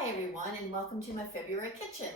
Hi everyone, and welcome to my February kitchen.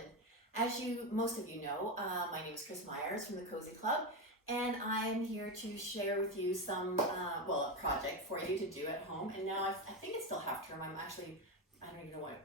As most of you know, my name is Chris Myers from the Cozy Club, and I'm here to share with you some, a project for you to do at home. And now I think it's still half term. I don't even know what,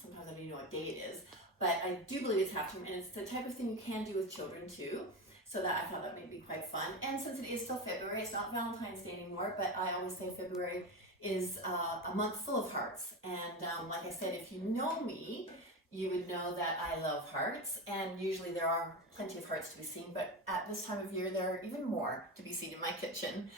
sometimes I don't even know what day it is, but I do believe it's half term, and it's the type of thing you can do with children too. So that I thought that may be quite fun. And since it is still February, it's not Valentine's Day anymore, but I always say February is a month full of hearts. And like I said, if you know me, you would know that I love hearts, and usually there are plenty of hearts to be seen, but at this time of year there are even more to be seen in my kitchen.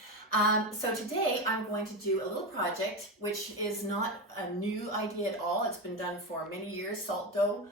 So today I'm going to do a little project which is not a new idea at all. It's been done for many years, salt dough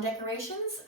decorations,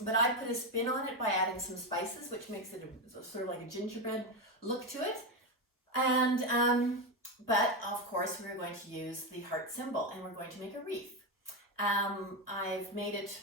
but I put a spin on it by adding some spices, which makes it sort of like a gingerbread look to it. And but of course we're going to use the heart symbol, and we're going to make a wreath. I've made it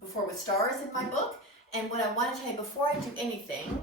before with stars in my book, and what I want to tell you before I do anything,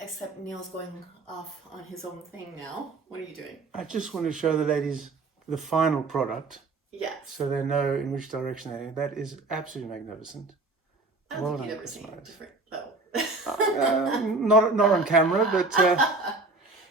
except Neil's going off on his own thing now. What are you doing? I just want to show the ladies the final product. Yes. So they know in which direction they're in. That is absolutely magnificent. I don't think you've ever seen it different though. Not on camera, but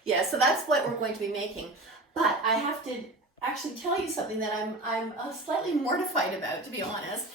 yeah, so that's what we're going to be making. But I have to actually tell you something that I'm slightly mortified about, to be honest,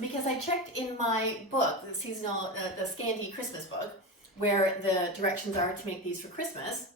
because I checked in my book, the seasonal, the Scandi Christmas book, where the directions are to make these for Christmas.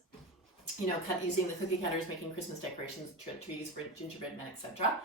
You know, using the cookie cutters, making Christmas decorations, trees for gingerbread men, etc.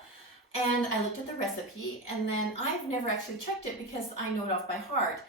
And I looked at the recipe, and then I've never actually checked it because I know it off by heart.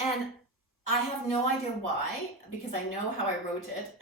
And I have no idea why, because I know how I wrote it.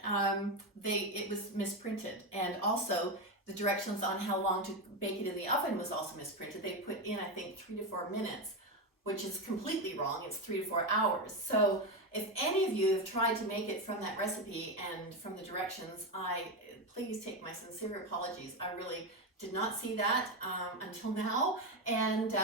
It was misprinted, and also the directions on how long to bake it in the oven was also misprinted. They put in, I think, 3 to 4 minutes, which is completely wrong. It's 3 to 4 hours. So if any of you have tried to make it from that recipe and from the directions, please take my sincere apologies. I really did not see that until now, and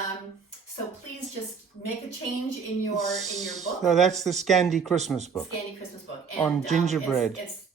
so please just make a change in your book. No, that's the Scandi Christmas book. Scandi Christmas book. And, on gingerbread. It's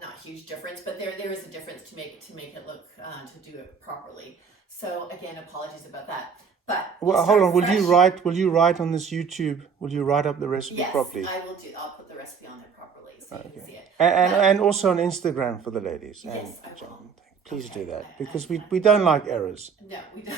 not a huge difference, but there is a difference to make it look to do it properly. So again, apologies about that. But well, hold on. Will you write on this YouTube? Will you write up the recipe properly? Yes, I will do. I'll put the recipe on there properly so you can see it. And also on Instagram for the ladies. Yes, I will. Please do that, because we don't like errors. No, we don't.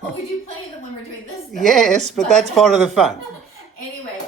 Well, we do plenty of them when we're doing this stuff. Yes, but that's part of the fun. Anyway,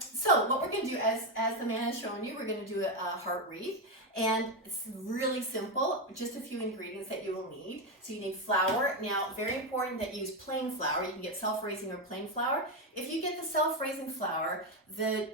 so what we're going to do, as the man has shown you, we're going to do a heart wreath. And it's really simple, just a few ingredients that you will need. So you need flour. Now, very important that you use plain flour. You can get self-raising or plain flour. If you get the self-raising flour, the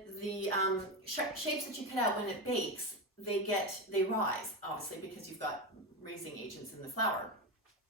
shapes that you cut out when it bakes, they rise, obviously, because you've got raising agents in the flour.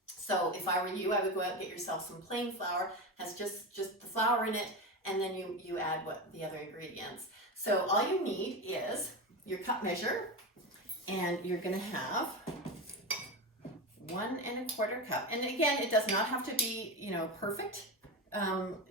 So if I were you, I would go out and get yourself some plain flour, has just the flour in it, and then you add the other ingredients. So all you need is your cup measure, and you're going to have 1 1/4 cup. And again, it does not have to be, perfect,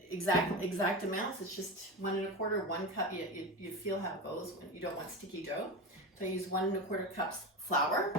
exact amounts. It's just 1 1/4, 1 cup. You feel how it goes when you don't want sticky dough. So I use 1 1/4 cups flour.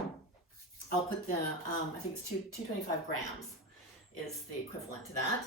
I'll put I think it's 225 grams is the equivalent to that.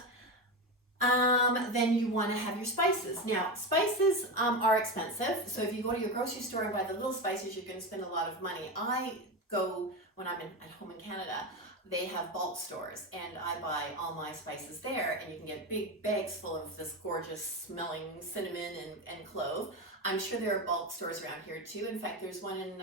Then you want to have your spices. Now, spices are expensive. So if you go to your grocery store and buy the little spices, you're going to spend a lot of money. I go, when I'm at home in Canada, they have bulk stores, and I buy all my spices there, and you can get big bags full of this gorgeous smelling cinnamon and clove. I'm sure there are bulk stores around here too. In fact, there's one in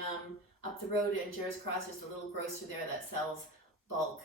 up the road in Jerry's Cross. There's a little grocer there that sells bulk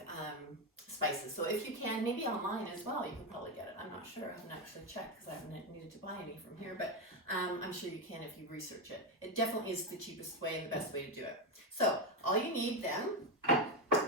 spices. So if you can, maybe online as well, you can probably get it. I'm not sure. I haven't actually checked because I haven't needed to buy any from here, but I'm sure you can if you research it. It definitely is the cheapest way and the best way to do it. So all you need then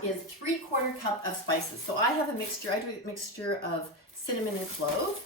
is 3/4 cup of spices. So I have a mixture. I do a mixture of cinnamon and clove.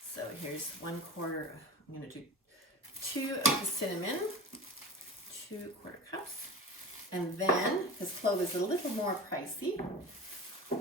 So here's 1/4. I'm going to do 2 of the cinnamon, 2/4 cups. And then, because clove is a little more pricey,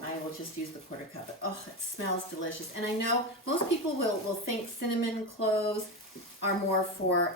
I will just use the 1/4 cup. Oh, it smells delicious. And I know most people will think cinnamon cloves are more for,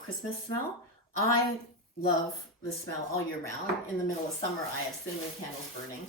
Christmas smell. I love the smell all year round. In the middle of summer, I have cinnamon candles burning.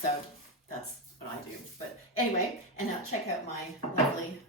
So that's what I do. But anyway, and now check out my lovely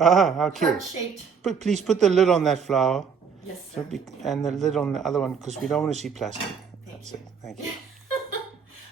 Ah, how cute. heart-shaped. But please put the lid on that flower. Yes, sir. And the lid on the other one, because we don't want to see plastic. That's it. Thank you.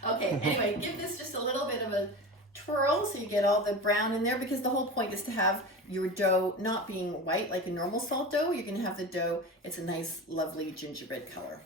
Okay, anyway, give this just a little bit of a twirl so you get all the brown in there, because the whole point is to have your dough not being white like a normal salt dough. You're going to have the dough, it's a nice, lovely gingerbread color.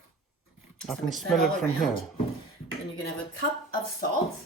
I can smell it from here. Then you're going to have a cup of salt.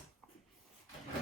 So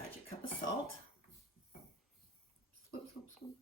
add your cup of salt. Swoop, swoop, swoop.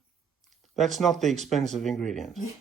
That's not the expensive ingredient. No,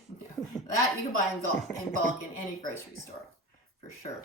that you can buy in bulk in any grocery store, for sure.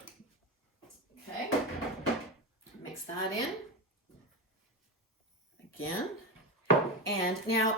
Okay, mix that in again. And now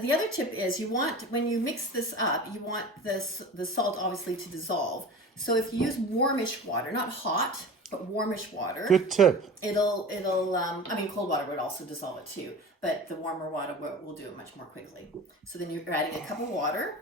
the other tip is, you want, when you mix this up, you want the salt obviously to dissolve. So if you use warmish water, not hot, but warmish water. Good tip. It'll I mean, cold water would also dissolve it too, but the warmer water will do it much more quickly. So then you're adding a cup of water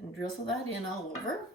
and drizzle that in all over.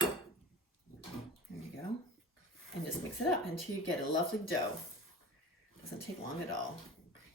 There you go. And just mix it up until you get a lovely dough. Doesn't take long at all.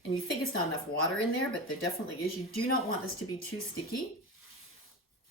And you think it's not enough water in there, but there definitely is. You do not want this to be too sticky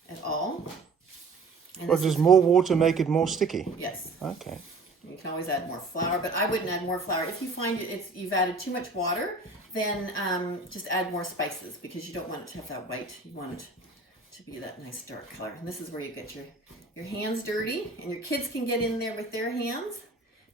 at all. And Well, does more water make it more sticky? Yes. Okay. You can always add more flour, but I wouldn't add more flour. If you find you've added too much water, then just add more spices, because you don't want it to have that white. You want it to be that nice dark color. And this is where you get your hands dirty, and your kids can get in there with their hands.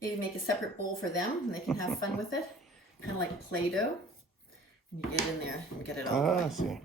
Maybe make a separate bowl for them, and they can have fun with it, kind of like Play-Doh. And you get in there and get it all going. I see.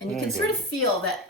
And you can sort of feel that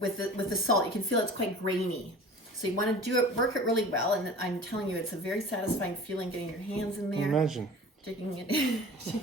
with the salt, you can feel it's quite grainy. So you want to work it really well. And I'm telling you, it's a very satisfying feeling getting your hands in there. Imagine. Taking it.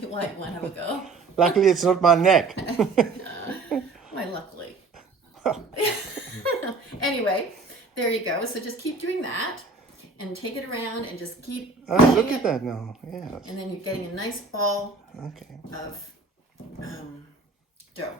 Why want to have a go? Luckily, it's not my neck. Why, luckily. Anyway, there you go. So just keep doing that and take it around and just keep. Oh, look at that now. Yeah. And then you're getting a nice ball of dough.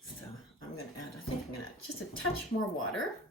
So I'm going to add, I think I'm going to just a touch more water,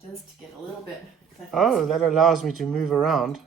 just to get a little bit. Oh, that allows me to move around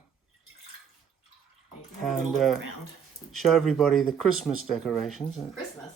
and around. show everybody the Christmas decorations. Christmas?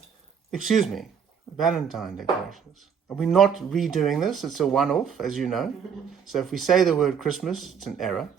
Excuse me, Valentine decorations. We're not redoing this. It's a one-off, as you know. So if we say the word Christmas, it's an error.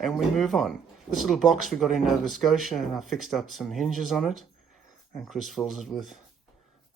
And we move on. This little box we got in Nova Scotia, and I fixed up some hinges on it. And Chris fills it with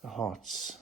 the hearts.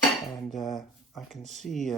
And I can see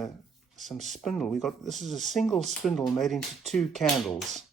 some spindle. This is a single spindle made into 2 candles.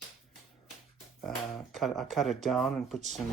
I cut it down and put some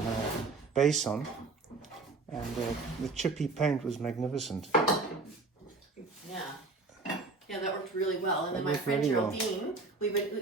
base on, and the chippy paint was magnificent. Yeah, that worked really well. And then my friend Geraldine,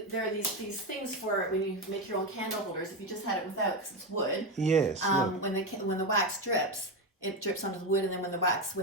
there are these things for when you make your own candle holders. If you just had it without, because it's wood. Yes. When the wax drips, it drips onto the wood, and then when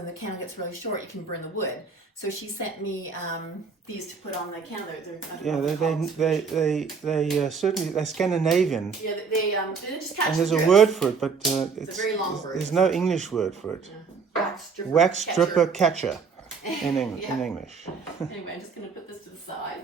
the candle gets really short, you can burn the wood. So she sent me these to put on the candle. They're Scandinavian. Yeah, they just catch. And there's a word for it, but it's a very long word. There's no English word for it. Yeah. Wax dripper catcher in English. Anyway, I'm just going to put this to the side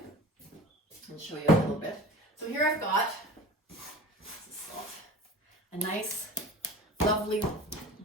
and show you a little bit. So here I've got a nice, lovely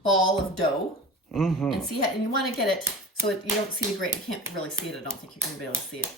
ball of dough. Mm-hmm. And you want to get it so you don't see the grain. You can't really see it. I don't think you're going to be able to see it.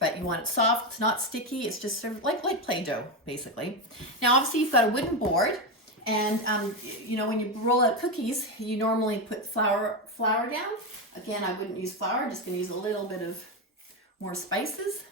But you want it soft. It's not sticky. It's just sort of like Play-Doh, basically. Now, obviously, you've got a wooden board. And, when you roll out cookies, you normally put flour down. Again, I wouldn't use flour. I'm just going to use a little bit of more spices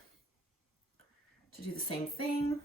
to do the same thing.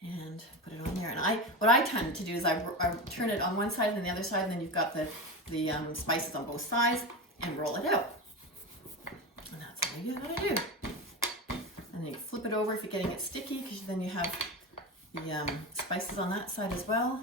And put it on there. And what I tend to do is I turn it on one side and then the other side, and then you've got the spices on both sides, and roll it out. And that's all you gotta do. And then you flip it over if you're getting it sticky, because then you have the spices on that side as well.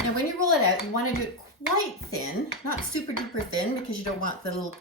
Now when you roll it out, you want to do it quite thin, not super duper thin, because you don't want the little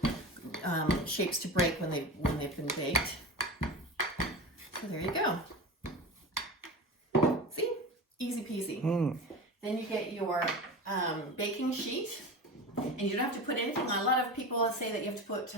shapes to break when they've been baked. So there you go. See? Easy peasy. Then you get your baking sheet. And you don't have to put anything on. A lot of people say that you have to put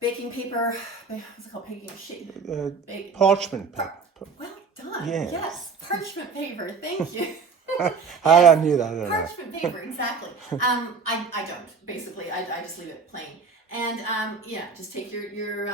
baking paper, what's it called? Baking sheet? Parchment paper. Well done. Yes. Yes. Parchment paper. Thank you. I knew that. I don't know. Parchment paper, exactly. I don't, basically. I just leave it plain. And yeah, just take your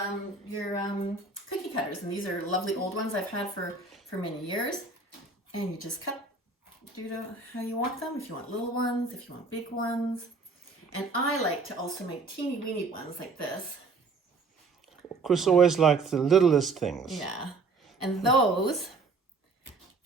cookie cutters. And these are lovely old ones I've had for many years. And you just cut how you want them. If you want little ones, if you want big ones. And I like to also make teeny weeny ones like this. Chris always liked the littlest things. Yeah. And those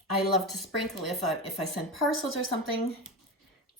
I love to sprinkle if I send parcels or something. In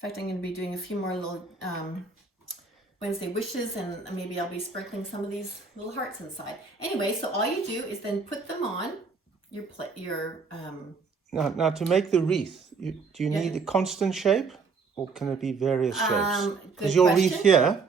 fact, I'm going to be doing a few more little Wednesday wishes, and maybe I'll be sprinkling some of these little hearts inside. Anyway, so all you do is then put them on your Now, to make the wreath, do you need a constant shape, or can it be various shapes? Because your wreath here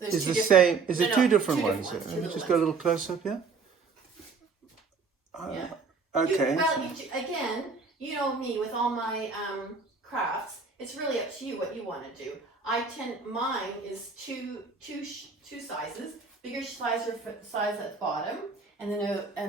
is the same. Is it two different ones? Let me just go a little close up here. Yeah. Okay. Again, you know me with all my crafts. It's really up to you what you want to do. Mine is two sizes. Bigger size at the bottom, and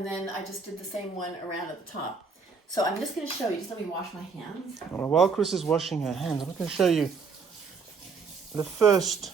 then I just did the same one around at the top. So I'm just going to show you. Just let me wash my hands. Well, while Chris is washing her hands, I'm going to show you the first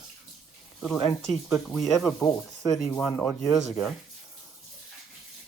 little antique bit we ever bought 31 odd years ago.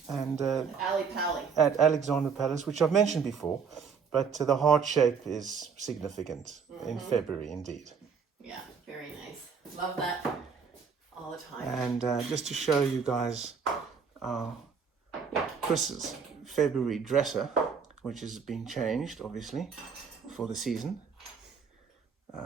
And at Alexander Palace, which I've mentioned before, but the heart shape is significant in February indeed. Yeah, very nice. Love that all the time. And just to show you guys Chris's February dresser, which has been changed obviously for the season,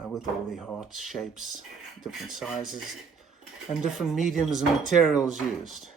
with all the heart shapes, different sizes, and different mediums and materials used.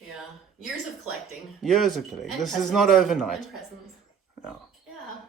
Yeah, years of collecting. Years of collecting. This is not overnight. And presents. No. Yeah.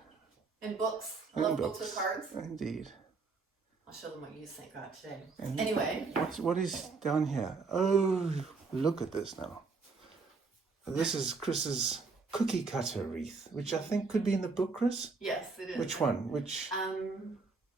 And books. I love books with cards. Indeed. I'll show them what you got today. And anyway. What is down here? Oh, look at this now. This is Chris's cookie cutter wreath, which I think could be in the book, Chris? Yes, it is. Which one? Which?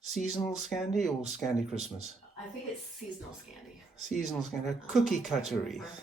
Seasonal Scandi or Scandi Christmas? I think it's seasonal Scandi. Seasonal Scandi. A cookie cutter wreath,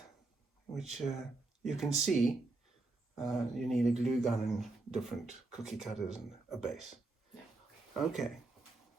which you can see. You need a glue gun and different cookie cutters and a base. Yeah. Okay.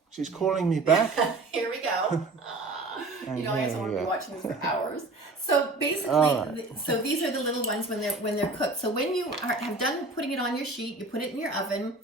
She's calling me back. Here we go. You know, I want to be watching these for hours. So basically, so these are the little ones when they're cooked. So when you have done putting it on your sheet, you put it in your oven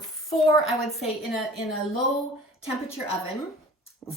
for, I would say, in a low temperature oven.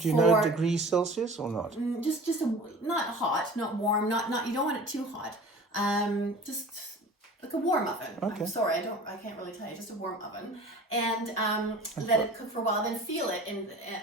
Do you know degrees Celsius or not? Just not hot, not warm, not you don't want it too hot. Just like a warm oven. Okay. I'm sorry, I can't really tell you. Just a warm oven, and let it cook for a while. Then feel it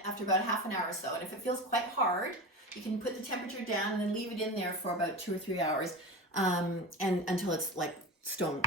after about half an hour or so. And if it feels quite hard, you can put the temperature down and then leave it in there for about 2 or 3 hours, and until it's like stone.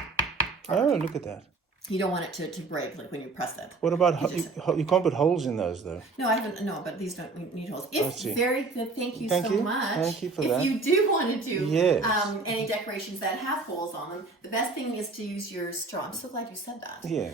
Oh, look at that. You don't want it to break like when you press it. What about you can't put holes in those though? No, I haven't. No, but these don't need holes. Very good. Thank you so much. Thank you for that. If you do want to do yes. Any decorations that have holes on them, the best thing is to use your straw. I'm so glad you said that. Yeah.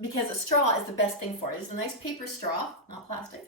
Because a straw is the best thing for it. It's a nice paper straw, not plastic.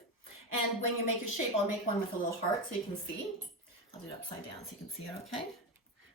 And when you make your shape, I'll make one with a little heart so you can see. I'll do it upside down so you can see it. Okay.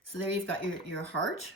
So there you've got your heart.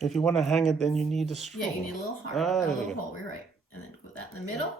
If you want to hang it, then you need a straw. Yeah, you need a little heart, a little hole. You're right. And then put that in the middle.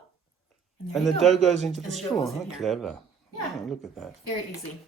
And the dough goes into the straw. How clever. Yeah. Oh, look at that. Very easy.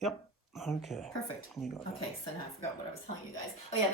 Yep. Okay. Perfect. You got okay, so now I forgot what I was telling you guys. Oh yeah,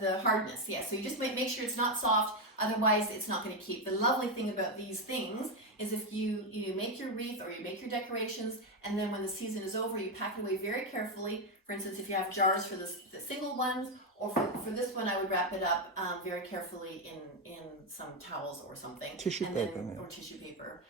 the hardness. Yeah, so you just make sure it's not soft. Otherwise, it's not going to keep. The lovely thing about these things is if you make your wreath or you make your decorations, and then when the season is over, you pack it away very carefully. For instance, if you have jars for the single ones, or for this one, I would wrap it up very carefully in some towels or something. Tissue paper. Or tissue paper.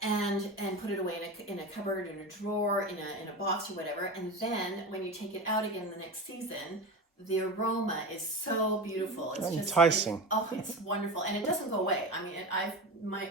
And put it away in a cupboard, in a drawer, in a box or whatever. And then when you take it out again the next season, the aroma is so beautiful. It's just enticing. It's wonderful. And it doesn't go away. I mean, I've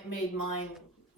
made mine,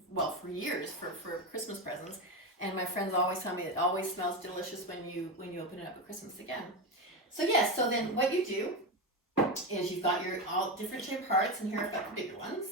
well, for years, for Christmas presents. And my friends always tell me it always smells delicious when you open it up at Christmas again. So yes, so then what you do is you've got your all different shaped hearts, and here I've got the bigger ones.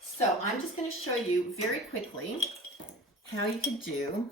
So I'm just going to show you very quickly how you could do.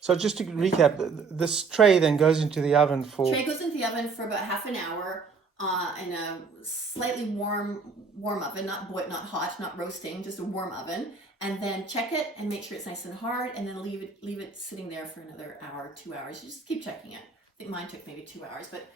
So just to recap, this tray then goes into the oven for... Tray goes into the oven for about half an hour in a slightly warm oven, not hot, not roasting, just a warm oven. And then check it and make sure it's nice and hard, and then leave it sitting there for another hour, 2 hours. You just keep checking it. I think mine took maybe 2 hours, but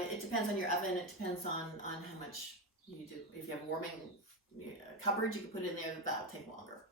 it depends on your oven. It depends on how much you do. If you have warming cupboard, you can put it in there. That'll take longer.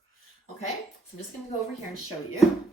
Okay, so I'm just going to go over here and show you.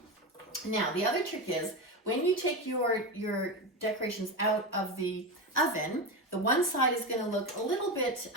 Now, the other trick is when you take your decorations out of the oven, the one side is going to look a little bit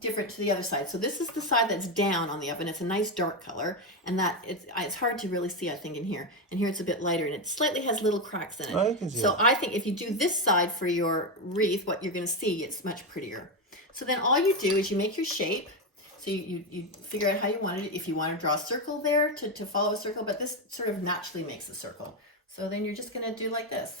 different to the other side. So this is the side that's down on the oven. It's a nice dark color, and that it's hard to really see, I think, in here. And here it's a bit lighter, and it slightly has little cracks in it. I can see so it. I think if you do this side for your wreath, what you're going to see, it's much prettier. So then all you do is you make your shape. So you figure out how you want it. If you want to draw a circle there to follow a circle, but this sort of naturally makes a circle. So then you're just going to do like this.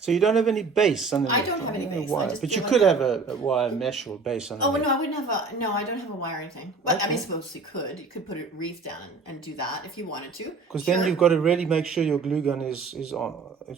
So you don't have any base underneath? I don't have any base. But you could have a wire mesh or base underneath. Oh, no, I wouldn't have no, I don't have a wire or anything. But Okay. I mean, suppose you could. You could put a wreath down and do that if you wanted to. Because then you've got to really make sure your glue gun is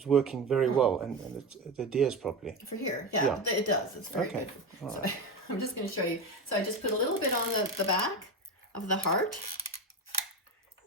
working very well and it adheres properly. For here, yeah. It does. It's very Okay. good. So I'm just going to show you. So I just put a little bit on the back of the heart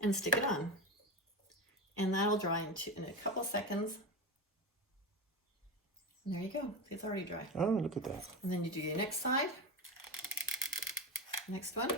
and stick it on. And that'll dry in a couple of seconds. And there you go. See, it's already dry. Oh, look at that. And then you do your next side, next one,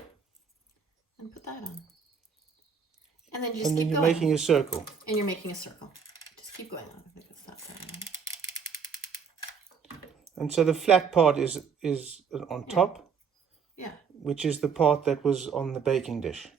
and put that on. And then you just And then keep you're going. making a circle. And you're making a circle. Just keep going on. I think it's not that one. And so the flat part is on top, Yeah. which is the part that was on the baking dish.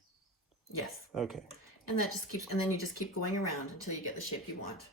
Yes. Okay. And that just keeps, and then you just keep going around until you get the shape you want.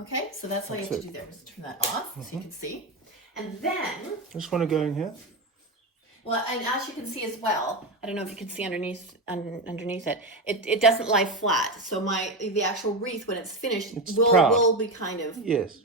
Okay, so that's all you have to do there. Just turn that off so you can see. And then, I just want to go in here. well, and as you can see as well, I don't know if you can see underneath it, it doesn't lie flat. So the actual wreath, when it's finished, will be kind of Yes.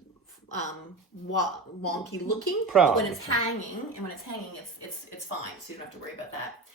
wonky looking. Proud. But when it's hanging, it's fine. So you don't have to worry about that.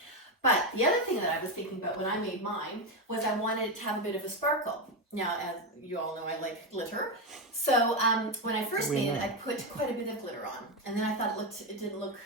But the other thing that I was thinking about when I made mine was I wanted it to have a bit of a sparkle. Now, as you all know, I like glitter. So when I first made it, I put quite a bit of glitter on, and then I thought it didn't look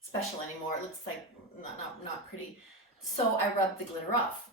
special anymore. It looks like not pretty. So I rubbed the glitter off,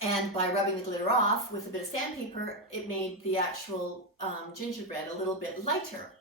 and by rubbing the glitter off with a bit of sandpaper, it made the actual gingerbread a little bit lighter.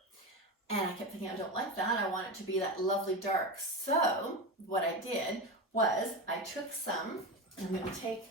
And I kept thinking, I don't like that. I want it to be that lovely dark. So what I did was I took some, and I'm going to take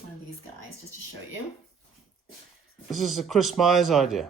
one of these guys just to show you. This is a Chris Myers idea.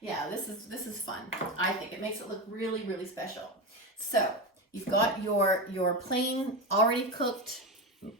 Yeah, this is fun. I think it makes it look really, really special. So you've got your plain, already cooked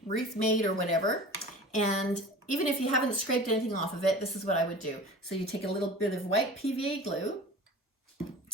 wreath made or whatever, and even if you haven't scraped anything off of it, this is what I would do. So you take a little bit of white PVA glue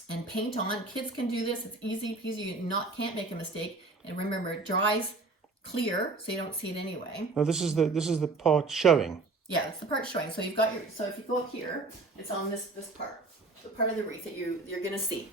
and paint on. Kids can do this. It's easy peasy. You can't make a mistake. And remember, it dries clear, so you don't see it anyway. No, this is the part showing. Yeah, it's the part showing. So you've got so if you go up here, it's on this part, the part of the wreath that you're gonna see.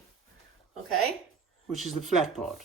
Okay? Which is the flat part.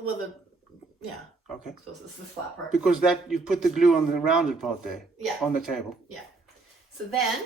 Well, yeah. Okay. So this is the flat part. Because you put the glue on the rounded part there. Yeah. On the table. Yeah. So then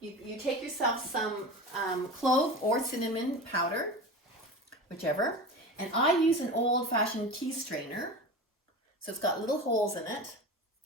you take yourself some clove or cinnamon powder, whichever. And I use an old-fashioned tea strainer. So it's got little holes in it.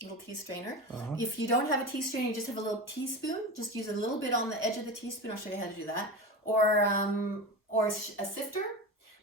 Little tea strainer. If you don't have a tea strainer, you just have a little teaspoon. Just use a little bit on the edge of the teaspoon. I'll show you how to do that. Or a sifter.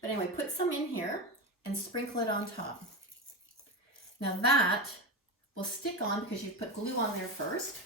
But anyway, put some in here and sprinkle it on top. Now that will stick on because you put glue on there first.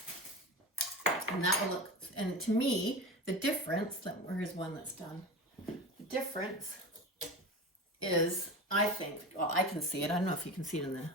And that will look, and to me, the difference, here's one that's done. The difference is, I think, well, I can see it. I don't know if you can see it in the,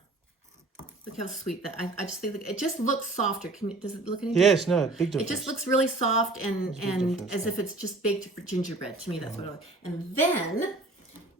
look how sweet that, I just think it just looks softer. Does it look any different? Yes, no, big difference. It just looks really soft and as if it's just baked for gingerbread. To me, that's what I like. And then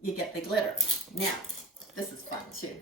you get the glitter. Now, This is fun too.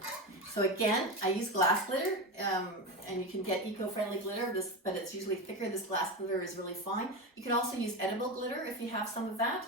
So again, I use glass glitter, and you can get eco-friendly glitter, but it's usually thicker. This glass glitter is really fine. You can also use edible glitter if you have some of that.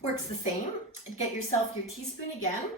Works the same. Get yourself your teaspoon again.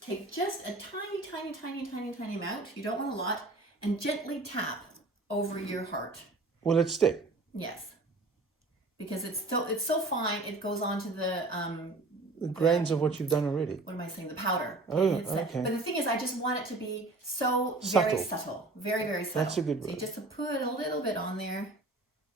Take just a tiny amount. You don't want a lot. And gently tap over your heart. Will it stick? Yes. Because it's so fine, it goes onto the grains of what you've done already. What am I saying? The powder. Oh, okay. But the thing is, I just want it to be so Subtle. very subtle. Very, very subtle. That's a good So you word. just put a little bit on there.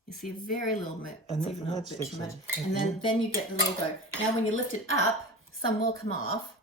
You see a very little bit. And It's even a that's bit too much. excellent. And then you get the little dark. Now when you lift it up, some will come off.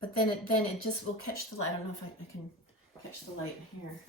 But then it just will catch the light. I don't know if I can catch the light here.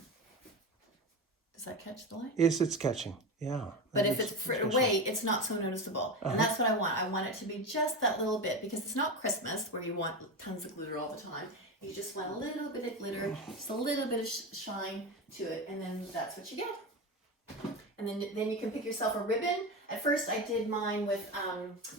Does that catch the light? Yes, it's catching. Yeah. But if it's away, it's not so noticeable. And that's what I want. I want it to be just that little bit, because it's not Christmas where you want tons of glitter all the time. You just want a little bit of glitter, just a little bit of shine to it, and then that's what you get. And then you can pick yourself a ribbon. At first I did mine with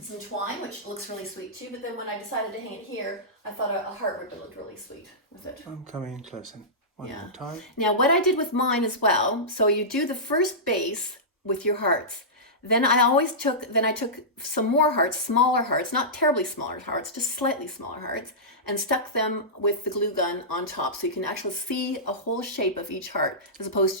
some twine, which looks really sweet too, but then when I decided to hang it here, I thought a heart ribbon looked really sweet with it. I'm coming in closer. One more time. Now what I did with mine as well, so you do the first base with your hearts. Then I took some more hearts, smaller hearts, not terribly smaller hearts, just slightly smaller hearts, and stuck them with the glue gun on top, so you can actually see a whole shape of each heart as opposed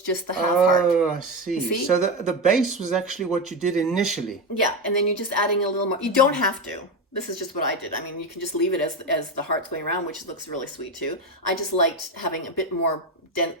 to just the half heart. Oh, I see. See? So the base was actually what you did initially. Yeah, and then you're just adding a little more. You don't have to. This is just what I did. I mean, you can just leave it as the heart's going around, which looks really sweet too. I just liked having a bit more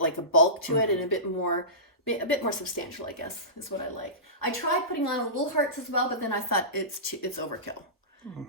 like a bulk to it, and a bit more substantial, I guess, is what I like. I tried putting on little hearts as well, but then I thought it's overkill.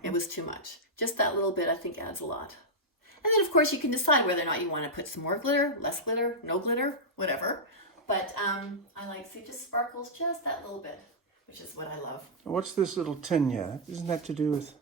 It was too much. Just that little bit, I think, adds a lot. And then, of course, you can decide whether or not you want to put some more glitter, less glitter, no glitter, whatever. But I like, see, it just sparkles just that little bit, which is what I love. What's this little tin here? Isn't that to do with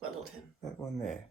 What little tin? that one there?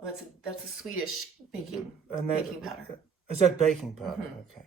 Oh, that's a Swedish baking powder. Is that baking powder? Okay.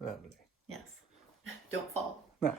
Lovely. Yes. Don't fall. No.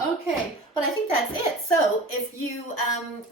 Okay, but I think that's it. So if you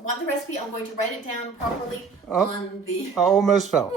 want the recipe, I'm going to write it down properly on the I almost fell.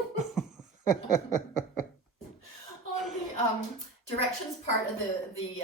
on the directions part of the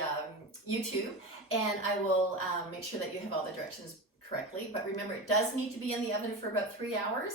YouTube, and I will make sure that you have all the directions correctly. But remember, it does need to be in the oven for about 3 hours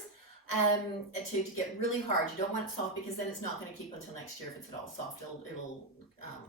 to get really hard. You don't want it soft, because then it's not going to keep until next year. If it's at all soft, it'll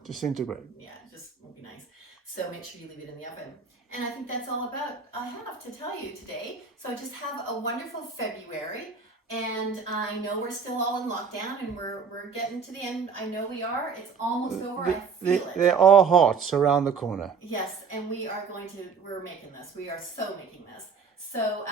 disintegrate. Yeah, it just won't be nice. So make sure you leave it in the oven. And I think that's all I have to tell you today. So just have a wonderful February. And I know we're still all in lockdown, and we're getting to the end. I know we are. It's almost over. I feel it. There are hearts around the corner. Yes, and we're making this. We are so making this. So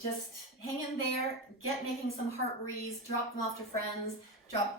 just hang in there, making some heart wreaths, drop them off to friends,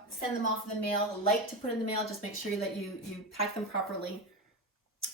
send them off in the mail. Like to put in the mail, just make sure that you pack them properly,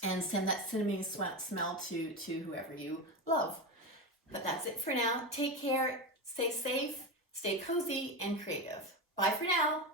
and send that cinnamon smell to whoever you love. But that's it for now. Take care, stay safe, stay cozy and creative. Bye for now.